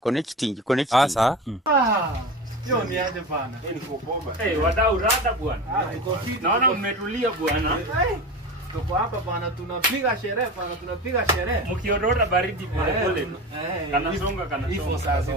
Connecting. Sasa. Hiyo ni aje bana? Niko bomba. Wadau rada bwana. Naona mmetulia bwana. Tuko hapa bwana, tunapiga sherehe bwana, tunapiga sherehe. Mkiodora baridi pole pole. Kanasonga. Hivyo sasa.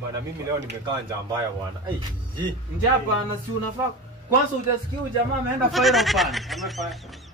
Bwana mimi leo nimekaa njaa mbaya bwana. Njaa bwana, si unafaa kwanza utasikia huyu jamaa ameenda failo bwana.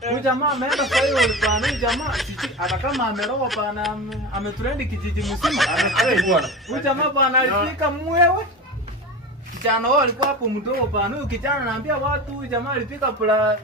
Huyu jamaa ameenda failo bwana. Huyu jamaa hata kama ameroa bwana, ametrendi kijiji mzima. Huyu jamaa bwana alifika mwewe. Kijana wao alikuwa hapo mdogo bwana. Huyu kijana anaambia watu huyu jamaa alipika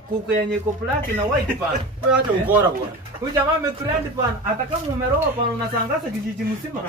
kuku yenye iko black na white bwana. Wewe acha ubora bwana. Huyu jamaa ametrend bwana. Hata kama umeroa bwana unasangaza kijiji mzima.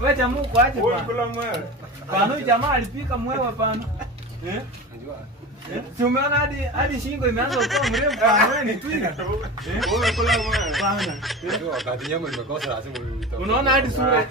Wewe jamaa uko aje bwana? Kula mwewe. Bwana huyu jamaa alipika mwewe bwana. Unajua? Si umeona hadi shingo imeanza kuwa mrefu bwana, wewe ni twiga. Wewe kula mwewe. Bwana. Unajua wakati nyama imekosa lazima Unaona hadi sura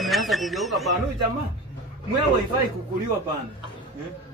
imeanza kugeuka bwana. Huyu jamaa mwewe haifai kukuliwa bwana.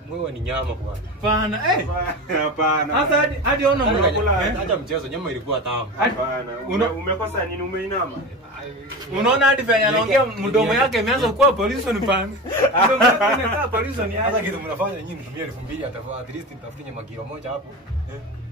mwewe ni nyama bwana. Bwana Hapana. Sasa hadi ona mnakula. Hata mchezo nyama ilikuwa tamu. Hapana. Umekosa nini, umeinama? Unaona hadi venye anaongea mdomo yake imeanza kuwa pollution bwana. Mdomo yake inakaa pollution Hata yake. kitu mnafanya nyinyi mtumie 2000 atakuwa at least nitafutie nyama kilo moja hapo.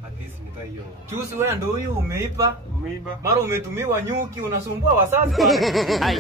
At least nitaa hiyo. Chusi wewe ndio huyu umeipa. Umeiba. Mara umetumiwa nyuki unasumbua wasazi bwana. Hai.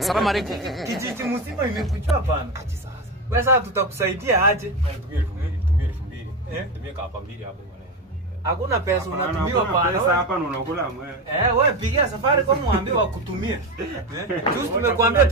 Salamu alaykum. Kijiji mzima imekuchwa bwana. Wewe sasa tutakusaidia aje? Tumie 2000. Tumie kapa mbili hapo bwana. Hakuna pesa unatumiwa Pesa bwana. hapa na unakula mwewe. Wewe pigia safari kwa muambie wakutumie. Juzi tumekuambia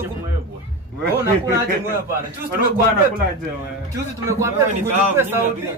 wewe unakula aje mwewe bwana. Juzi tumekuambia Unakula aje wewe? Juzi tumekuambia tukulipe Saudi.